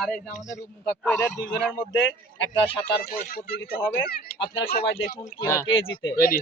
আর এই যে আমাদের মুকাক্কু, এদের দুইজনের মধ্যে একটা সাঁতার প্রতিযোগিতা হবে। আপনারা সবাই দেখুন কি হয়, কে জিতে। রেডি?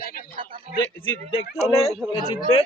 দেখতে হলে কে জিতবে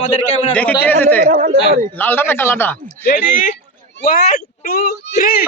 আমাদের ক্যামেরা দেখি কে জিতে, লালটা না কালাটা। রেডি 1 2 3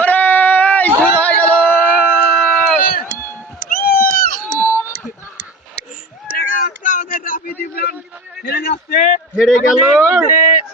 শুরু হয়ে গেল। আমাদের রাফিদ ইমরান হেরে যাচ্ছে, হেরে গেল।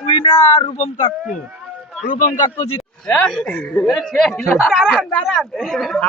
উইনার রূপম কাক্কু। রূপম কাক্কু জিত।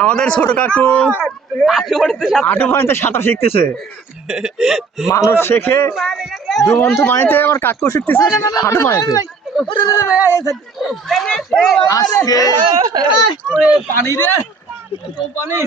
আমাদের ছোট কাকু আটু পানিতে সাঁতার শিখতেছে। মানুষ শেখে ডুবন্ত পানিতে, আমার কাকু শিখতেছে হাঁটু পানিতে। আজকে পানি রে, পানি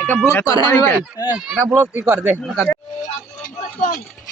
একটা ব্লক করে ভাই, একটা ব্লক কি করে দে।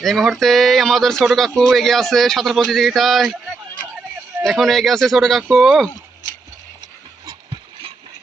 এই মুহূর্তে আমাদের ছোট কাকু এগিয়ে আছে সাঁতার প্রতিযোগিতায়। এখন এগিয়ে আছে ছোট কাকু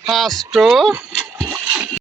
ফার্স্ট।